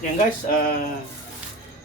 Yan guys,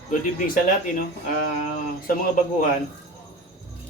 good evening sa lahat, sa mga baguhan,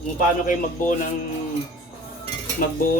kung paano kayo magbuo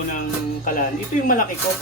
ng kalan. Ito yung malaki ko.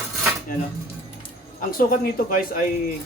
Yan, no? Ang sukat nito guys ay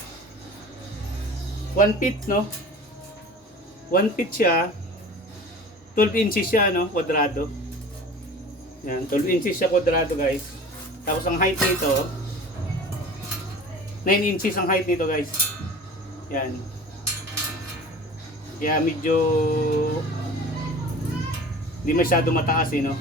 1 feet, no? 1 feet siya, 12 inches siya, no? Kwadrado. Yan, 12 inches siya kwadrado guys. Tapos ang height nito, 9 inches ang height nito guys. Yan. Kaya medyo hindi masyado mataas no.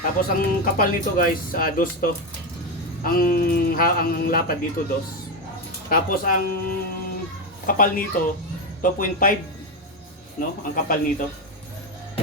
Tapos ang kapal nito guys, dos to. Ang lapad dito dos. Tapos ang kapal nito 2.5 no, ang kapal nito.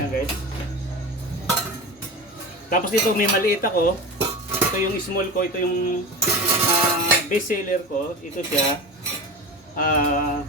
Yan guys. Tapos ito may maliit ako. Ito yung small ko, ito yung best seller ko. Ito siya. 10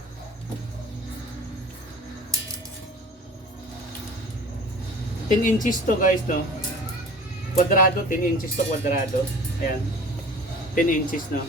inches to guys, no? Kwadrado, 10 inches to kwadrado. Ayan. 10 inches, no?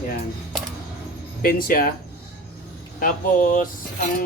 Ayan. Pin siya. Tapos, ang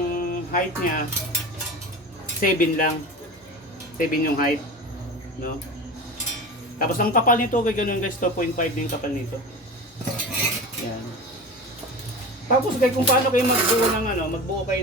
height niya, 7 lang. 7 yung height, no? Tapos, ang kapal nito, kaya ganun guys, 2.5 din yung kapal nito. Ayan. Tapos guys, kung paano kayo magbuo kayo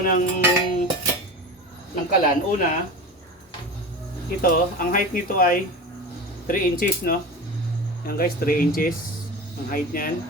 ng kalan. Una, ito, ang height nito ay 3 inches, no? Yan guys, 3 inches ang height niyan.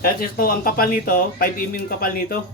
Tapos ito, ang kapal nito, 5 mm kapal nito.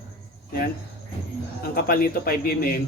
Yan. Ang kapal nito 5 mm.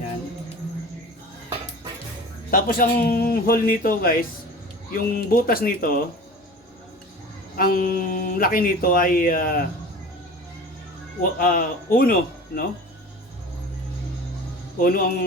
Yan. Tapos ang hole nito guys, yung butas nito, ang laki nito ay 1, no? 1 ang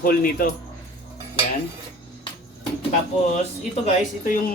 hole nito. Yan. Tapos ito guys, ito yung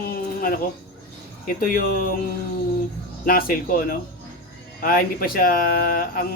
ito yung nozzle ko, no? Hindi pa siya, ang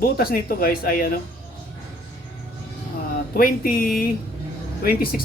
butas nito guys ay 26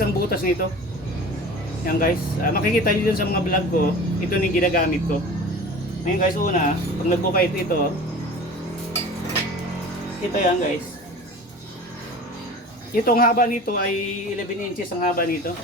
ang butas nito. Yan guys, makikita nyo dun sa mga vlog ko, ito yung ginagamit ko. Ngayon guys, una, pag nagbuka ito yan guys. Itong haba nito ay 11 inches ang haba nito.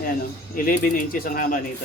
Ayan, 11 inches ang haba nito.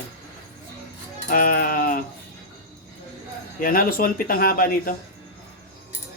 Yan, halos 1 feet ang haba nito.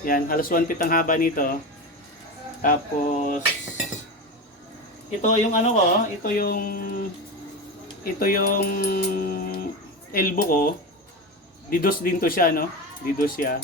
Yan, halos 1 feet ang haba nito. Tapos ito yung ito yung elbow ko. Didos din to siya, no? Didos siya.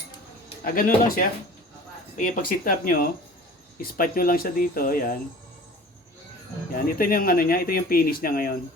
Ganun lang siya. Kaya pag sit up nyo, ispat nyo lang siya dito, yan. Yan, ito yung niya, ito yung finish niya ngayon.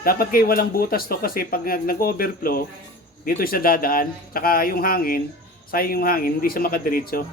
Dapat kayo walang butas to kasi pag nag-overflow, dito siya dadaan. Tsaka yung hangin, sayang yung hangin, hindi siya makadiretso.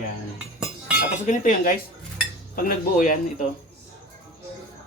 Yan. Tapos ganito yan guys. Pag nagbuo yan, ito.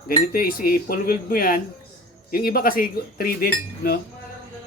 Ganito is full weld mo yan. Yung iba kasi threaded, no?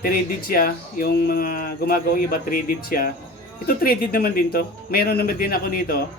Threaded siya. Yung mga gumagawang iba threaded siya. Ito threaded naman din to. Meron naman din ako nito.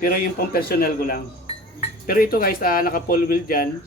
Pero yung pang personal ko lang. Pero ito guys, naka full weld dyan.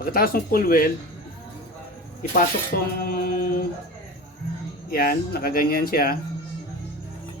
Pagkatapos ng full weld, ipasok tong yan, nakaganyan siya.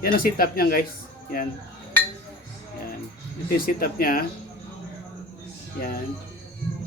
Yan ang setup niya guys. Yan. Yan. Ito yung setup niya. Yan.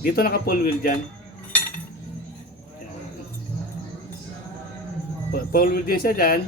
Dito naka full wheel dyan. Yan. Full wheel din siya dyan.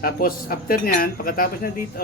Tapos after nyan, pagkatapos na dito,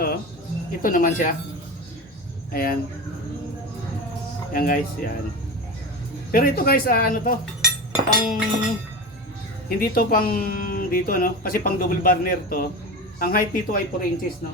ito naman siya. Ayan. Yan guys. Yan. Pero ito guys, hindi to pang dito, no? Kasi pang double burner to. Ang height nito ay 4 inches, no?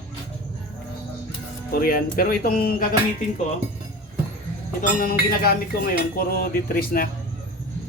4 yan. Pero itong gagamitin ko, itong ginagamit ko ngayon, puro D3 na.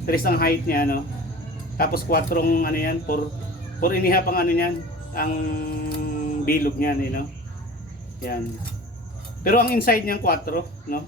3 ang height niya, no? Tapos 4 yan, 4 inihap ang niyan, ang bilog niyan, no? Yan. Pero ang inside niyan 4, no?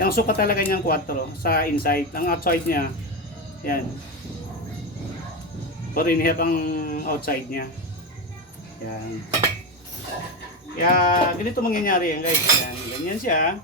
Yung sukat talaga niyan 4 sa inside. Ang outside niya, yan. 4 inihap ang outside niya. Yan. Kaya ganito mangyayari yan guys. Yan, ganyan siya.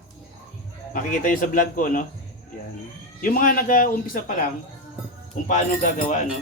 Makikita niyo sa vlog ko, no? Yan. Yung mga nag-uumpisa pa lang, kung paano gagawa, no?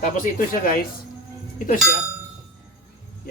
Tapos ito siya guys. Ito siya.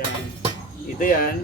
Yan. Ito yan.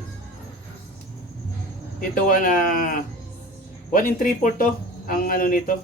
Ito 1 in 3/4 to. Ang ano nito.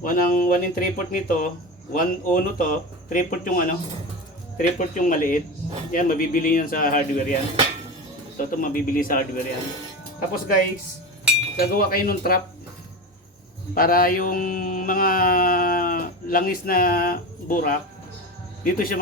1 in 3/4 nito. 1 uno to. 3/4 yung ano. 3/4 yung maliit. Yan, mabibili yan sa hardware yan. Ito mabibili sa hardware yan. Tapos guys, gagawa kayo ng trap para yung mga langis na burak dito siya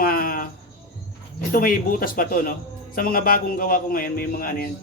ito may butas pa to, no? Sa mga bagong gawa ko ngayon may mga ano yan,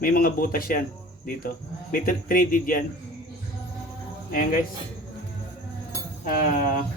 may mga butas yan dito, may 3D yan. Ayan guys,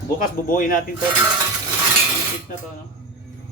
bukas bubuuin natin to na to, no?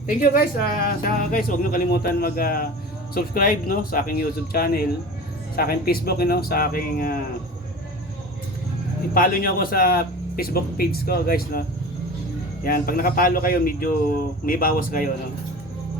Thank you guys. Guys, huwag niyo kalimutan mag subscribe, no, sa aking YouTube channel, sa aking Facebook, no, sa aking i-follow nyo ako sa Facebook page ko guys, no. Yan, pag nakapalo kayo medyo may bawas kayo, no.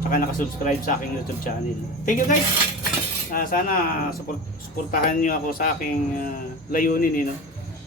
Saka nakasubscribe sa aking YouTube channel. Thank you guys. Sana suportahan nyo ako sa aking layunin, no.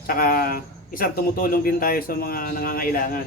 Saka isang tumutulong din tayo sa mga nangangailangan.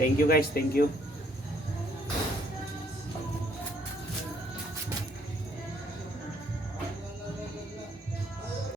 Thank you guys, thank you.